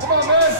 Come on, man.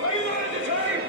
Are you not entertained?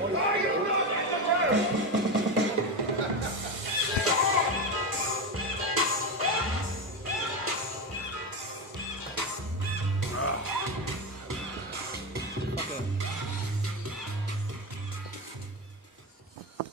Are you not entertained?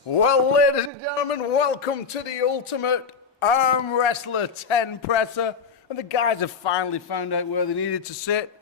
Well, ladies and gentlemen, welcome to the Ultimate Arm Wrestler 10 presser. And the guys have finally found out where they needed to sit.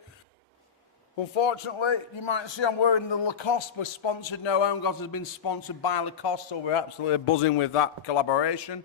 Unfortunately, you might see I'm wearing the Lacoste. We're sponsored now. Arm Gods has been sponsored by Lacoste, so we're absolutely buzzing with that collaboration.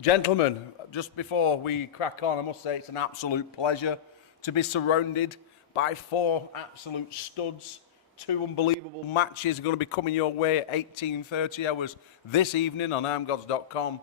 Gentlemen, just before we crack on, I must say it's an absolute pleasure to be surrounded by 4 absolute studs. 2 unbelievable matches are going to be coming your way at 18:30 hours this evening on armgods.com.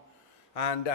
And,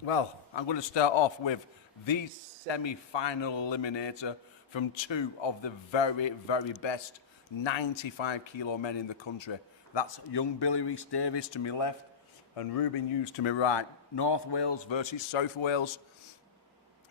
well, I'm going to start off with the semi-final eliminator from 2 of the very, very best 95-kilo men in the country. That's young Billy Reese Davis to my left and Ruben Hughes to my right. North Wales versus South Wales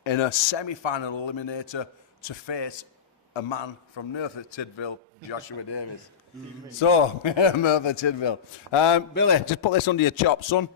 in a semi-final eliminator to face a man from Merthyr Tydfil, Joshua Davis. So, Merthyr Tydfil. Billy, just put this under your chop, son.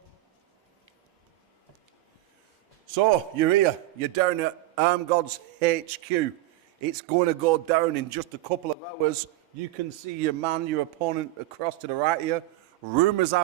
So, you're here. You're down at Arm Gods HQ. It's going to go down in just a couple of hours. You can see your man, your opponent, across to the right here. Rumours are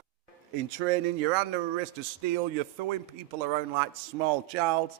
in training. Your hand and wrist of steel. You're throwing people around like small child.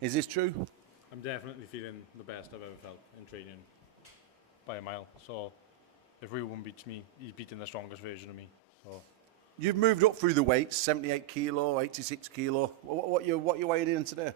Is this true? I'm definitely feeling the best I've ever felt in training by a mile. So if Ruben beats me, he's beating the strongest version of me. So you've moved up through the weights, 78 kilo, 86 kilo. What you weighing in today?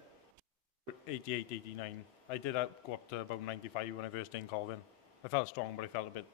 88, 89. I did go up to about 95 when I first in Colvin. I felt strong, but I felt a bit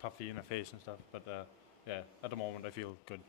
puffy in the face and stuff. But yeah, at the moment I feel good.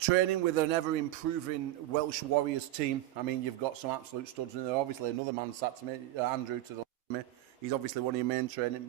Training with an ever-improving Welsh Warriors team. I mean, you've got some absolute studs in there. Obviously, another man sat to me, Andrew, to the left of me. He's obviously one of your main training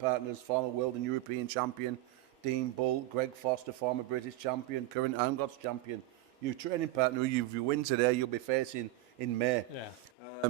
partners, former world and European champion. Dean Bull, Greg Foster, former British champion, current Arm Gods champion. Your training partner, who if you win today, you'll be facing in May. Yeah.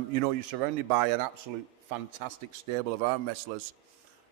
You know, you're surrounded by an absolute fantastic stable of arm wrestlers.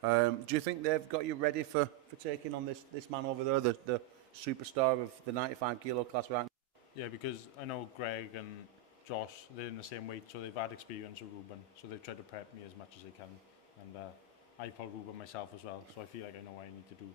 Do you think they've got you ready for taking on this man over there, the superstar of the 95 kilo class right now? Yeah, because I know Greg and Josh, they're in the same weight, so they've had experience with Ruben, so they've tried to prep me as much as they can. And I pull Ruben myself as well, so I feel like I know what I need to do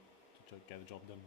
to get the job done.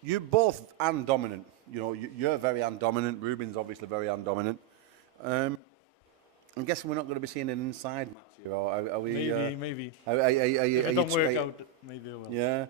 You're both hand dominant. You know, you're very hand dominant. Ruben's obviously very hand dominant. I'm guessing we're not going to be seeing an inside match here, or are we? Maybe. If it don't work out, maybe it will. Yeah.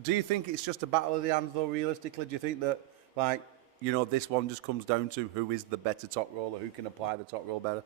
Do you think it's just a battle of the hands, though, realistically? Do you think that, like, you know, this one just comes down to who is the better top roller, who can apply the top roll better?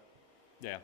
Yeah,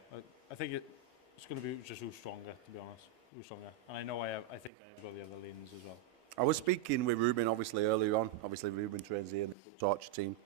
I think it's going to be just who's stronger, to be honest. Who's stronger. And I know I think I have got the other lanes as well. I was speaking with Ruben, obviously, earlier on. Obviously, Ruben trains here in the Torture team.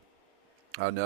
And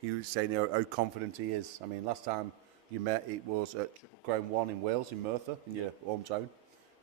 he was saying how confident he is. I mean, last time you met, it was at Triple Crown 1 in Wales, in Merthyr, in your hometown.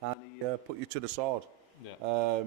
And he put you to the sword. Yeah.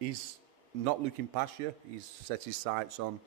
He's not looking past you. He's set his sights on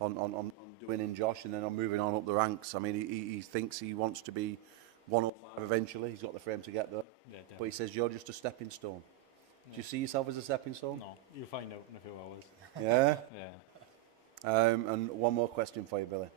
doing in Josh and then on moving on up the ranks. I mean, he thinks he wants to be 105 eventually. He's got the frame to get there. Yeah, but he says you're just a stepping stone. Yeah. Do you see yourself as a stepping stone? No, you'll find out in a few hours. Yeah? Yeah. And one more question for you, Billy.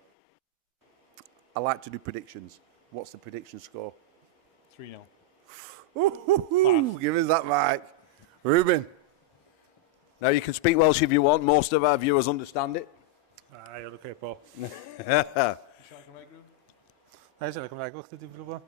I like to do predictions. What's the prediction score? 3-0. Give us that mic. Ruben. Now you can speak Welsh if you want. Most of our viewers understand it. Ja, dat kun je wel. Nee, zal ik hem eigenlijk ook te doen?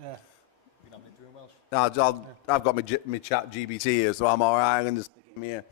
Yeah. No, I've got my chat GBT here, so I'm all right. I'm going to stick him here.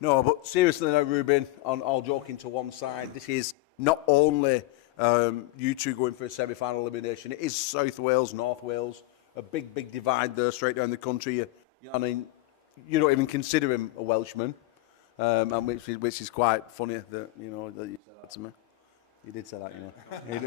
No, but seriously now, Ruben, on all joking to one side, this is not only You two going for a semi-final elimination. It is South Wales, North Wales, a big, big divide there straight down the country. I mean, you don't even consider him a Welshman, and which is quite funny that that you said that to me. You did say that,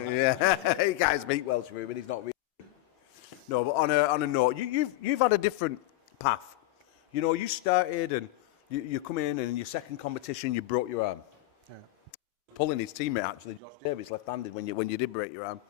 yeah. He can't speak Welsh, but he's not really. No, but on a note, you've had a different path. You started and you come in, and in your second competition you broke your arm. Yeah. Pulling his teammate actually, Josh Davis, left-handed when you did break your arm,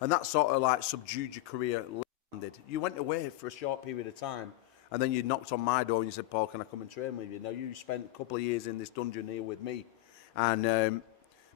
and that sort of like subdued your career left-handed. You went away for a short period of time, and then you knocked on my door and you said, "Paul, can I come and train with you?" Now you spent a couple of years in this dungeon here with me, and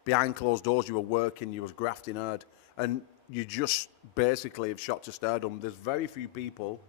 behind closed doors you were working, you was grafting hard, and you just basically have shot to stardom. There's very few people,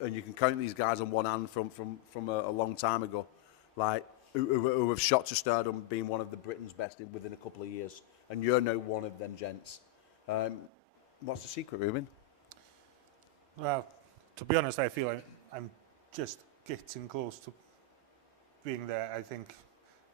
and you can count these guys on one hand from a long time ago, like who have shot to stardom, being one of the Britain's best within a couple of years, and you're now one of them gents. What's the secret, Ruben? Well, to be honest, I feel I'm just getting close to being there. I think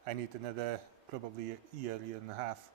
I need another probably year and a half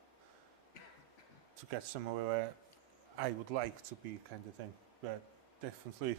to get somewhere where I would like to be, kind of thing. But definitely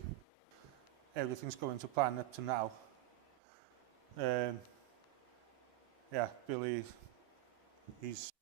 everything's going to plan up to now. Yeah, Billy, he's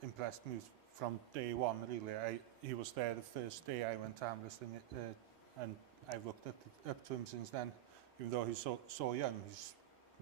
impressed me from day one, really. He was there the first day I went arm wrestling, and I've looked up to him since then. Even though he's so young,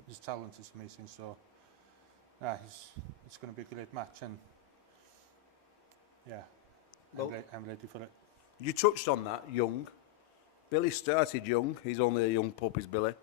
his talent is amazing. So, it's going to be a great match, and yeah, Well, I'm ready for it. You touched on that, young. Billy started young. He's only a young pup, is Billy.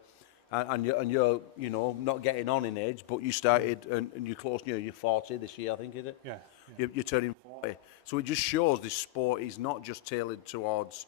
And you're not getting on in age, but you started, and you're close, you're 40 this year, I think, is it? Yeah. You're turning 40. So it just shows this sport is not just tailored towards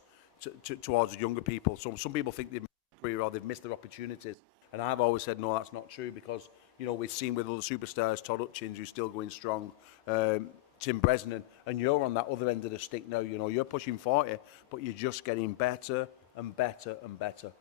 younger people. So some people think they've missed their career or they've missed their opportunities. And I've always said, no, that's not true, because, we've seen with other superstars, Todd Hutchins, who's still going strong, Tim Bresnan, and you're on that other end of the stick now. You're pushing 40, but you're just getting better and better and better.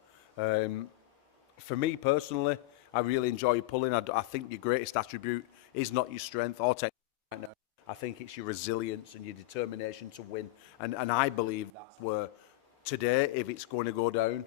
For me personally, I really enjoy pulling. I think your greatest attribute is not your strength or technique right now. I think it's your resilience and your determination to win. And I believe that's where today, if it's going to go down,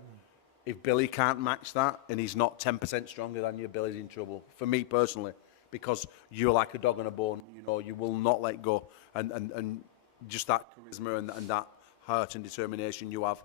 if Billy can't match that and he's not 10% stronger than you, Billy's in trouble. For me personally, because you're like a dog on a bone. You will not let go. And just that charisma and that heart and determination you have,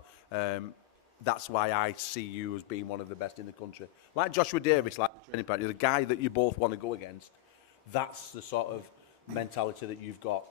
that's why I see you as being one of the best in the country. Like Joshua Davis, like the training partner, the guy that you both want to go against. That's the sort of mentality that you've got,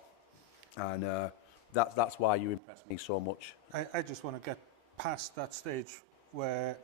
and that's why you impress me so much. I just want to get past that stage where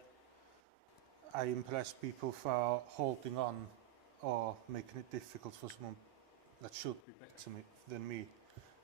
I impress people for holding on or making it difficult for someone that should be better than me.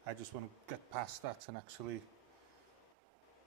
I just want to get past that and actually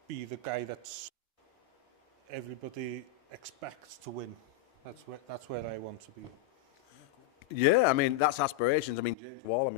be the guy that's everybody expects to win. That's where I want to be. Yeah, I mean, that's aspirations. I mean, James Wall,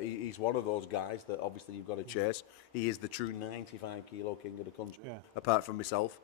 he's one of those guys that obviously you've got to chase. He is the true 95 kilo king of the country, apart from myself.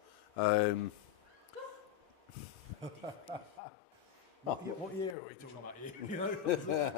What year are we talking about here?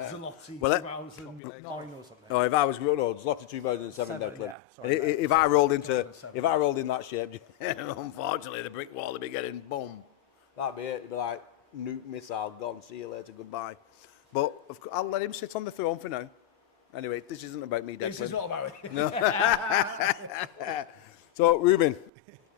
Zloty Well, 2009 or something. Oh, if I was growing old, Zloty 2007, Declan. Yeah, sorry, If I rolled in that shape, unfortunately, the brick wall would be getting boom. That'd be it. It'd be like nuke missile gone. See you later. Goodbye. But I'll let him sit on the throne for now. Anyway, this isn't about me, Declan. This is not about it. No. So, Ruben,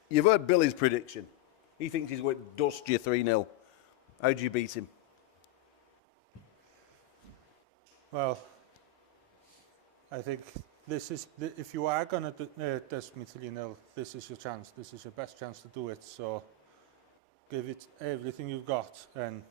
you've heard Billy's prediction. He thinks he's going to dust you 3-0. How do you beat him? Well, I think this is, if you are going to dust me 3-0, this is your chance. This is your best chance to do it. So give it everything you've got, and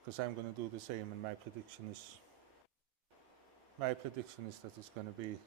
because I'm going to do the same, and my prediction is that it's going to be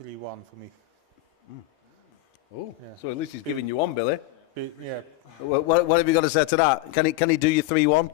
3-1 for me. Oh, Yeah. so at least he's giving you one, Billy. Yeah, What have you got to say to that? Can he do you 3-1?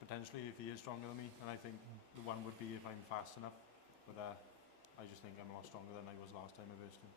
Potentially, if he is stronger than me, and I think the one would be if I'm fast enough. But I just think I'm a lot stronger than I was last time I versed him.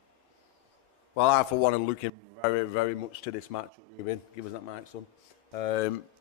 Well, I for one am looking very, very much to this match, Ruben. Give us that mic, son.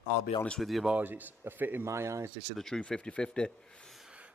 I'll be honest with you, boys. It's a fit in my eyes. This is a true 50-50.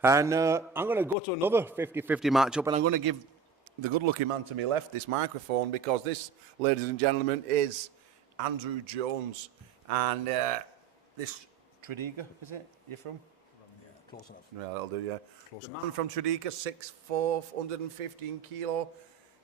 And I'm going to go to another 50-50 matchup, and I'm going to give the good-looking man to my left this microphone, because this, ladies and gentlemen, is Andrew Jones. And this Tredegar, is it? You from? Yeah, close enough. Yeah, that'll do, yeah. The man from Tredegar, 6'4", 115 kilo.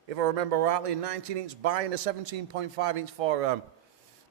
If I remember rightly, 19-inch buy and a 17.5-inch forearm.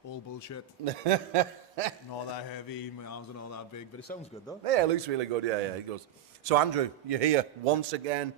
All bullshit. Not that heavy, my arms are not that big, but it sounds good though. Yeah, it looks really good. Yeah, he goes. So, Andrew, you're here once again,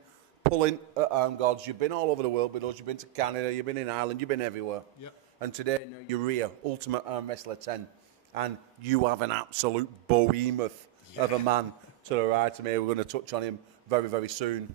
pulling at arm guards. You've been all over the world with us. You've been to Canada, you've been in Ireland, you've been everywhere. Yeah. And today, you're here, Ultimate Arm Wrestler 10. And you have an absolute behemoth of a man to the right of me. We're going to touch on him very, very soon.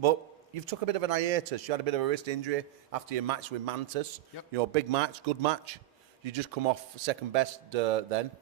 But you've took a bit of an hiatus. You had a bit of a wrist injury after your match with Mantis. Yep. Your big match, good match. You just come off second best then.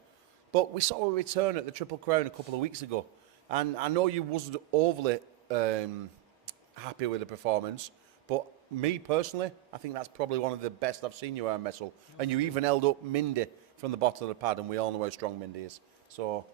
But we saw a return at the Triple Crown a couple of weeks ago. And I know you wasn't overly happy with the performance. But me personally, I think that's probably one of the best I've seen you arm wrestle. And you even held up Mindy from the bottom of the pad, and we all know how strong Mindy is. So,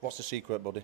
what's the secret, buddy?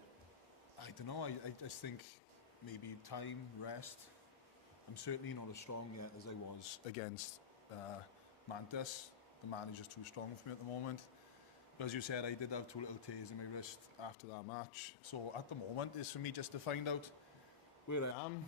I don't know, I just think maybe time, rest. I'm certainly not as strong yet as I was against Mantis. The man is just too strong for me at the moment. But as you said, I did have 2 little tears in my wrist after that match. So at the moment, it's for me just to find out where I am,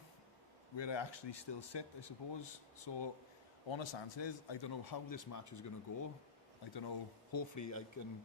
where I actually still sit, I suppose. So honest answer is, I don't know how this match is going to go. I don't know, hopefully I can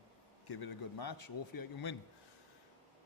give it a good match, hopefully I can win.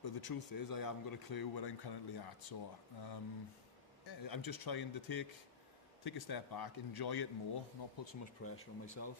But the truth is, I haven't got a clue where I'm currently at. So yeah, I'm just trying to take a step back, enjoy it more, not put so much pressure on myself.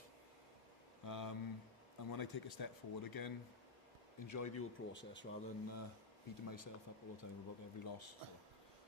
And when I take a step forward again, enjoy the whole process rather than beating myself up all the time about every loss. So.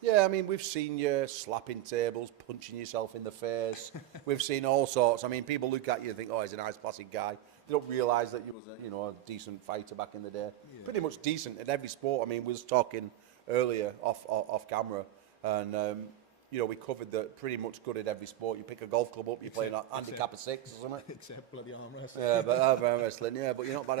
Yeah, I mean, we've seen you slapping tables, punching yourself in the face. We've seen all sorts. I mean, people look at you and think, oh, he's a nice, placid guy. They don't realise that you was a decent fighter back in the day. Yeah. Pretty much decent in every sport. I mean, we was talking earlier off camera, and we covered that pretty much good at every sport. You pick a golf club up, you're playing handicap of 6 or something. Except bloody arm wrestling. Yeah, but arm wrestling, yeah, but you're not bad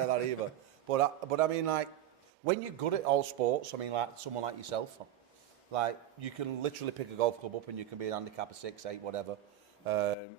at that either. But I mean, like, when you're good at all sports, I mean, like someone like yourself, like, you can literally pick a golf club up and you can be an handicap of 6, 8, whatever.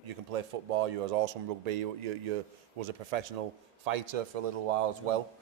You can play football, you was awesome rugby, you was a professional fighter for a little while as well.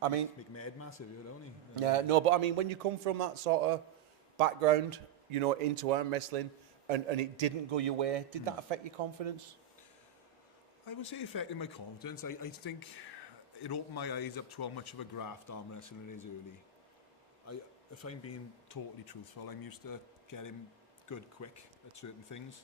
I mean... McMahon massive, don't he? Yeah, no, but I mean, when you come from that sort of background, into arm wrestling, and it didn't go your way, did that affect your confidence? I would say it affected my confidence. I think it opened my eyes up to how much of a graft arm wrestling is early. If I'm being totally truthful, I'm used to getting good quick at certain things.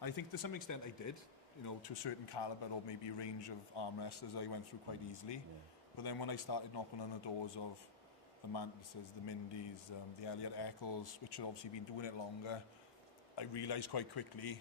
I think to some extent I did, to a certain caliber or maybe range of arm wrestlers I went through quite easily. Yeah. But then when I started knocking on the doors of the Mantises, the Mindys, the Elliot Eccles, which had obviously been doing it longer, I realised quite quickly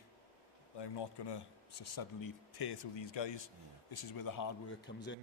that I'm not going to suddenly tear through these guys. Yeah. This is where the hard work comes in,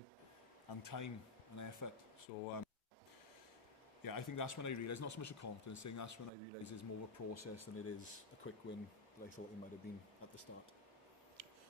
and time and effort. So yeah, I think that's when I realised, not so much a confidence thing, that's when I realised it's more of a process than it is a quick win that I thought it might have been at the start.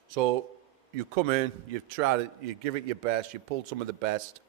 So you come in, you've tried it, you give it your best, you pulled some of the best,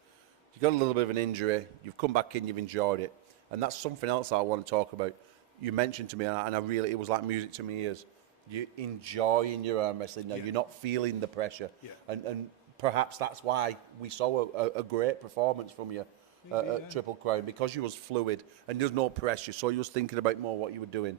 you got a little bit of an injury, you've come back in, you've enjoyed it. And that's something else I want to talk about. You mentioned to me, and I really, it was like music to my ears, you're enjoying your arm wrestling now, you're not feeling the pressure. Yeah. And perhaps that's why we saw a great performance from you at Triple Crown, because you was fluid and there's no pressure, so you was thinking about more what you were doing.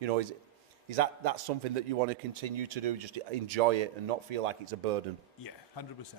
Is that something that you want to continue to do, just enjoy it and not feel like it's a burden? Yeah, 100%.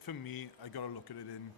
For me, I got to look at it in,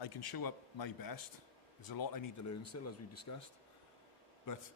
I can show up my best. There's a lot I need to learn still, as we discussed. But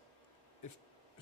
if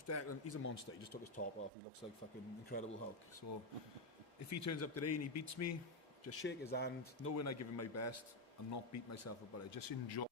Declan, he's a monster, he just took his top off, he looks like fucking Incredible Hulk. So if he turns up today and he beats me, just shake his hand, knowing I give him my best, and not beat myself up about it. Just enjoy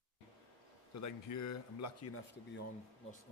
that I'm here. I'm lucky enough to be on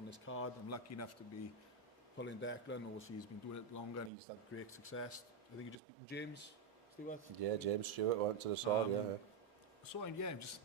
this card. I'm lucky enough to be pulling Declan. Obviously, he's been doing it longer and he's had great success. I think he just beat James Stewart. Yeah, James Stewart went to the sword, So I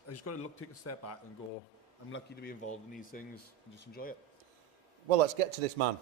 just got to take a step back and go, I'm lucky to be involved in these things and just enjoy it. Well, let's get to this man.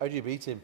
How do you beat him?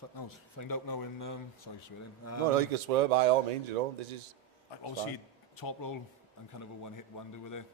Fuck knows. Find out now in, sorry, swearing. No, you can swear by all means, this is... Obviously, top roll, I'm kind of a one-hit wonder with it.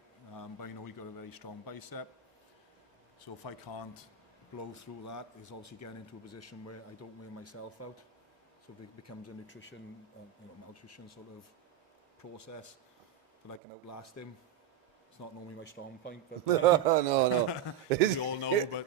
but I know he got a very strong bicep. So if I can't blow through that, it's obviously getting into a position where I don't wear myself out. So it becomes a nutrition, malnutrition sort of process that I can outlast him. It's not normally my strong point, but No. we all know, but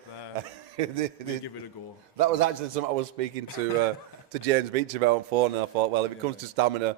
we'll give it a go. That was actually something I was speaking to James Beach about on phone, and I thought, well, if it comes to stamina,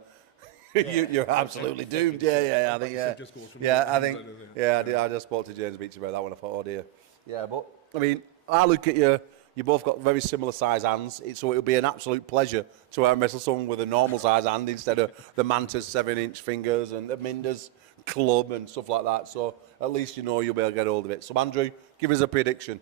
you're absolutely doomed. Yeah. I think, Just goes from yeah, I the think, inside of it. yeah. I just spoke to James Beach about that one. I thought, oh dear. Yeah, but I mean, I look at you. You both got very similar size hands, so it'll be an absolute pleasure to arm wrestle someone with a normal size hand instead of the Manta's 7-inch fingers and the Minder's club and stuff like that. So at least you know you'll be able to get hold of it. So Andrew, give us a prediction.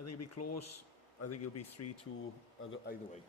I think it'll be close. I think it'll be 3-2 either way.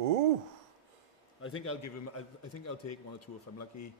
Ooh. I think I'll give him. I think I'll take 1 or 2 if I'm lucky.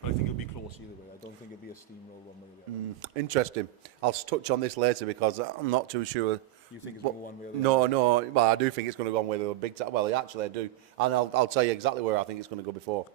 But I think it'll be close either way. I don't think it'll be a steamroll one way or the other. Interesting. I'll touch on this later because I'm not too sure. You think it's going to go one way or the other? No. Well, I do think it's going to go one way or the other. Big time. Well, actually, I do. And I'll tell you exactly where I think it's going to go before.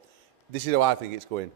This is how I think it's going.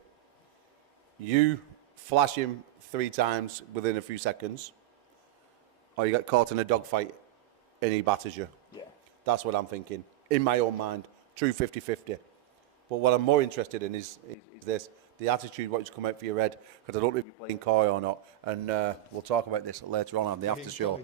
You flash him 3 times within a few seconds, or you get caught in a dogfight and he batters you. Yeah. That's what I'm thinking. In my own mind. True 50-50. But what I'm more interested in is this. The attitude, what's come out for your head, because I don't know if you're playing coy or not, and we'll talk about this later on the after show.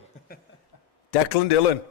Declan Dillon,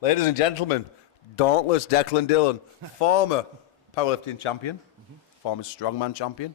ladies and gentlemen, dauntless Declan Dillon, former powerlifting champion, former strongman champion,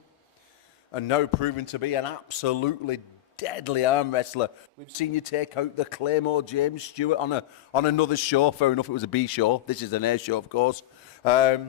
and now proven to be an absolutely deadly arm wrestler. We've seen you take out the Claymore James Stewart on another show. Fair enough, it was a B show. This is an A show, of course. But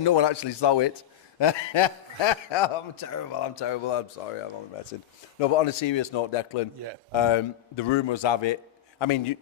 no one actually saw it. I'm terrible. I'm sorry. I'm only messing. No, but on a serious note, Declan. Yeah. The rumours have it. I mean,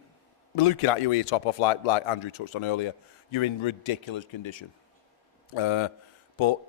we're looking at you here, top off, like Andrew touched on earlier. You're in ridiculous condition. But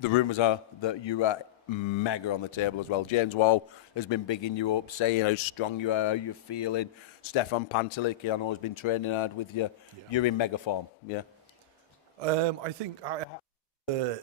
the rumours are that you are mega on the table as well. James Wall has been bigging you up, saying how strong you are, how you're feeling. Stefan Pantelic, I know, has been training hard with you. Yeah. You're in mega form. Yeah. I think I had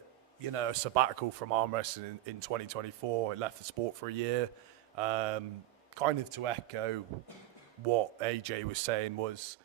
a sabbatical from arm wrestling in 2024. I left the sport for a year. Kind of to echo what AJ was saying was,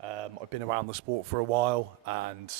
I've been around the sport for a while, and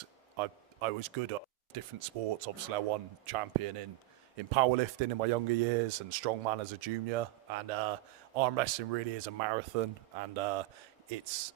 I was good at different sports. Obviously, I won champion in powerlifting in my younger years and strongman as a junior. And arm wrestling really is a marathon, and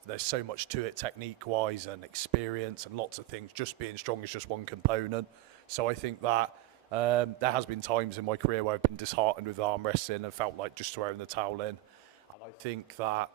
there's so much to it technique-wise and experience and lots of things. Just being strong is just one component. So I think that there has been times in my career where I've been disheartened with arm wrestling and felt like just throwing the towel in. And I think that,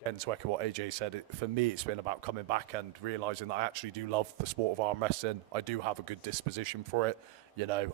again, to echo what AJ said, for me it's been about coming back and realising that I actually do love the sport of arm wrestling. I do have a good disposition for it. I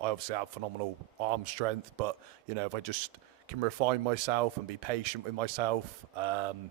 obviously have phenomenal arm strength, but, if I just can refine myself and be patient with myself, and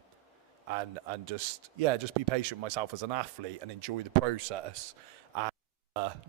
just be patient with myself as an athlete and enjoy the process, and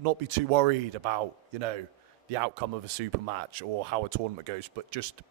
not be too worried about the outcome of a super match or how a tournament goes, but just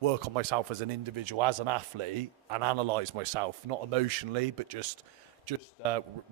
work on myself as an individual, as an athlete, and analyse myself, not emotionally, but just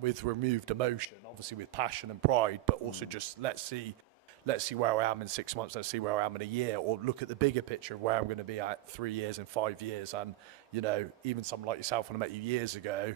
with removed emotion, obviously with passion and pride, but also just let's see where I am in 6 months, let's see where I am in a year, or look at the bigger picture of where I'm going to be at 3 years and 5 years. And, even someone like yourself, when I met you years ago,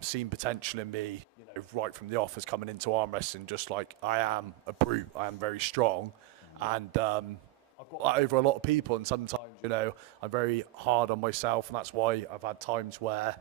seen potential in me, right from the off as coming into arm wrestling, just like I am a brute, I am very strong. And I've got that over a lot of people, and sometimes, I'm very hard on myself, and that's why I've had times where,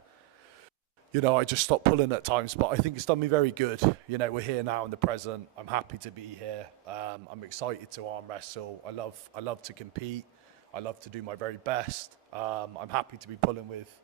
I just stop pulling at times, but I think it's done me very good. We're here now in the present. I'm happy to be here. I'm excited to arm wrestle. I love to compete. I love to do my very best. I'm happy to be pulling with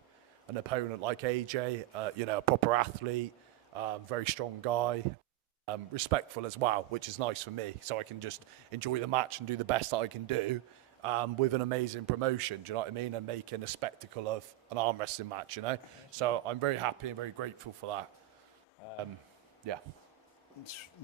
an opponent like AJ, a proper athlete, very strong guy, respectful as well, which is nice for me. So I can just enjoy the match and do the best that I can do. With an amazing promotion, do you know what I mean? And making a spectacle of an arm wrestling match, So I'm very happy and very grateful for that. Yeah.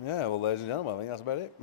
Yeah, well, ladies and gentlemen, I think that's about it.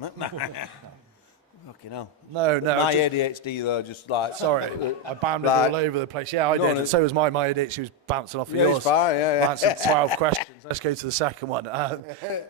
Fucking hell. No, My just- ADHD though, just like Sorry, I bounded Right. all over the place. Yeah, I No, did. no. And so was mine. My ADHD was bouncing off of Yeah, yours. it's fine, yeah. Answered 12 questions. Let's go to the second one.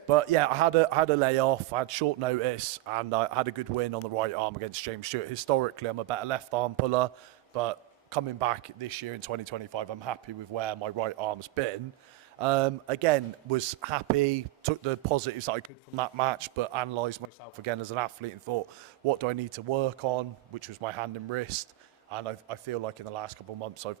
But yeah, I had a layoff. I had short notice, and I had a good win on the right arm against James Stewart. Historically, I'm a better left arm puller, but coming back this year in 2025, I'm happy with where my right arm's been. Again, was happy, took the positives that I could from that match, but analysed myself again as an athlete and thought, what do I need to work on, which was my hand and wrist. And I feel like in the last couple of months I've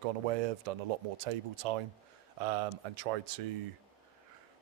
gone away, I've done a lot more table time and tried to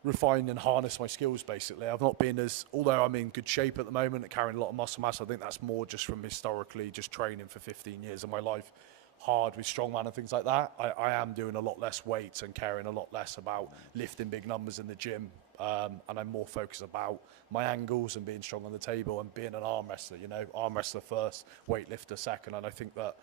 refine and harness my skills basically. I've not been as, although I'm in good shape at the moment and carrying a lot of muscle mass, I think that's more just from historically just training for 15 years of my life hard with strongman and things like that. I am doing a lot less weights and caring a lot less about lifting big numbers in the gym, and I'm more focused about my angles and being strong on the table and being an arm wrestler, you know, arm wrestler first, weightlifter second. And I think that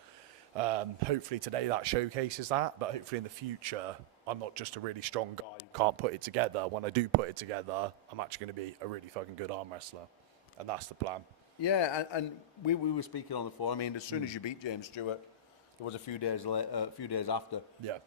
hopefully today that showcases that, but hopefully in the future I'm not just a really strong guy who can't put it together. When I do put it together, I'm actually going to be a really fucking good arm wrestler, and that's the plan. Yeah, and we were speaking on the phone. I mean, as soon as you beat James Stewart, there was a few days after. Yeah.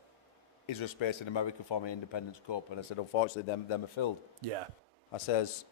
Is there a space in America for me, Independence Cup? And I said, unfortunately, them are filled. Yeah. I says,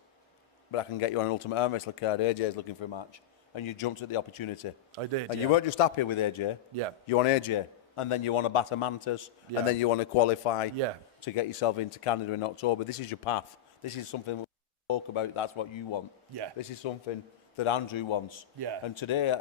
but I can get you on an Ultimate Arm Wrestler card. AJ's looking for a match. And you jumped at the opportunity. I did, And yeah. you weren't just happy with AJ. Yeah. You want AJ. And then you want to batter Mantis. Yeah. And then you want to qualify Yeah. to get yourself into Canada in October. This is your path. This is something we talk about. That's what you want. Yeah. This is something that Andrew wants. Yeah. And today,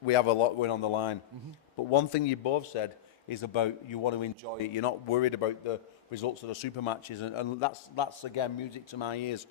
we have a lot going on the line. But one thing you both said is about you want to enjoy it. You're not worried about the results of the super matches. And that's again, music to my ears.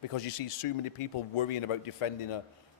Because you see so many people worrying about defending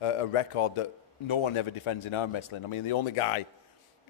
a record that no one ever defends in arm wrestling. I mean, the only guy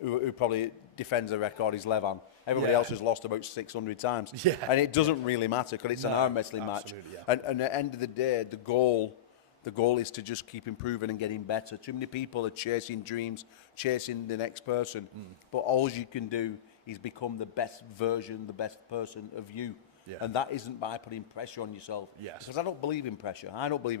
who probably defends a record is Levan. Everybody Yeah. else has lost about 600 times. Yeah. And it doesn't really matter because it's an No, arm wrestling match. absolutely, yeah. And at the end of the day, the goal is to just keep improving and getting better. Too many people are chasing dreams, chasing the next person. But all you can do is become the best version, the best person of you. Yeah. And that isn't by putting pressure on yourself. Yes. Because I don't believe in pressure. I don't believe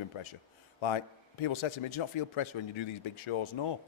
in pressure. Like, people say to me, do you not feel pressure when you do these big shows? No.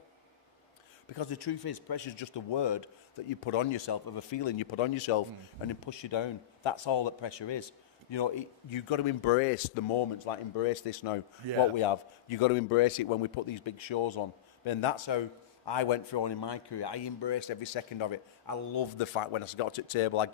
Because the truth is, pressure is just a word that you put on yourself, of a feeling you put on yourself and then push you down. That's all that pressure is. You know, you've got to embrace the moments, like embrace this now, Yeah. what we have. You've got to embrace it when we put these big shows on. And that's how I went through on in my career. I embraced every second of it. I love the fact when I got to the table,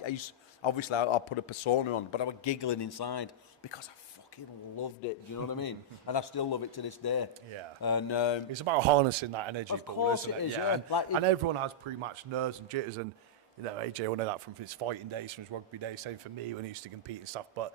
obviously I'll put a persona on, but I was giggling inside because I fucking loved it. Do you know what I mean? And I still love it to this day. Yeah. And It's about harnessing that energy, Of Paul, course isn't it it? is, yeah. And, Like and everyone has pre-match nerves and jitters, and you know, AJ will know that from his fighting days, from his rugby days. Same for me when he used to compete and stuff. But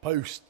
post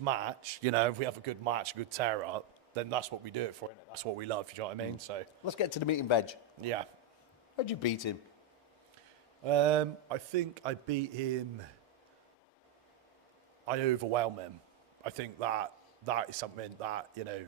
match, you know, if we have a good match, a good tear up, then that's what we do it for. Innit? That's what we love. You know what I mean? So let's get to the meat and veg. yeah. How'd you beat him? I think I beat him. I overwhelm him. I think that is something that, you know,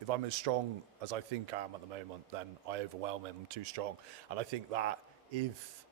if I'm as strong as I think I am at the moment, then I overwhelm him. I'm too strong. And I think that if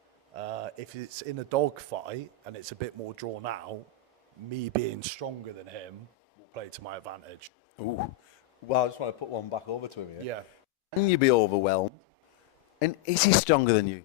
it's in a dog fight and it's a bit more drawn out, me being stronger than him will play to my advantage. Ooh. Well, I just want to put one back over to him here. Yeah. Can you be overwhelmed? And is he stronger than you?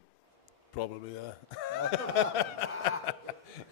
Probably, yeah.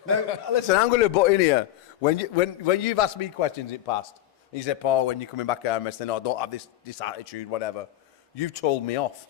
Now, listen, I'm going to butt in here. When you've asked me questions in the past, you said, Paul, when you're coming back at wrestling, I don't have this attitude, whatever. You've told me off.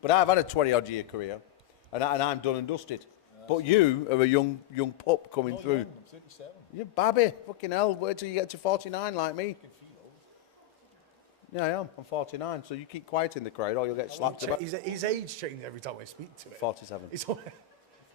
But I've had a 20-odd year career, and I'm done and dusted. But you are a young pup coming through. I'm 37. You're babby. Fucking hell. Wait till you get to 49 like me. Yeah, I am. I'm 49. So you keep quiet in the crowd or you'll get slapped about. His age changes every time I speak to him. 47.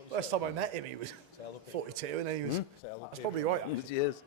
First time I met him, he was 42, and then he was. That's probably right. Yes, he is.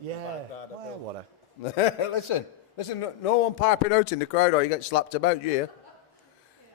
Yeah. Well, whatever. Listen, no one piping out in the crowd or you get slapped about, you hear?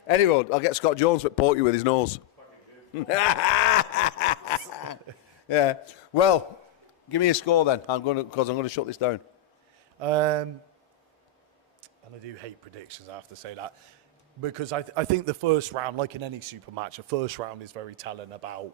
Anyway, I'll get Scott Jones to poke you with his nose. Yeah. Well, give me a score then. Because I'm going to shut this down. And I do hate predictions, I have to say that. Because I think the first round, like in any super match, the first round is very telling about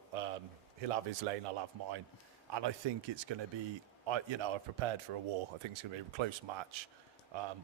he'll have his lane, I'll have mine. And I think it's going to be, I've prepared for a war. I think it's going to be a close match.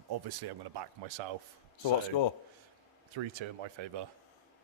Obviously, I'm going to back myself. So what score? 3-2 in my favour.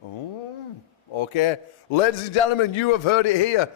Oh, okay. Ladies and gentlemen, you have heard it here.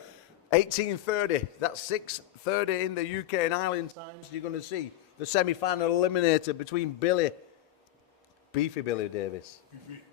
18:30. That's 6:30 in the UK and Ireland times. You're going to see the semi-final eliminator between Beefy Billy Davis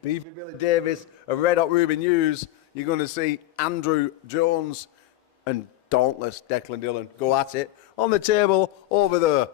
and Red Hot Ruben Hughes. You're going to see Andrew Jones and dauntless Declan Dillon go at it. On the table over there,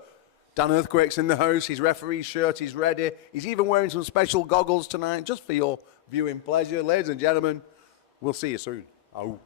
Dan Earthquake's in the house. His referee's shirt is ready. He's even wearing some special goggles tonight just for your viewing pleasure. Ladies and gentlemen, we'll see you soon. Oh.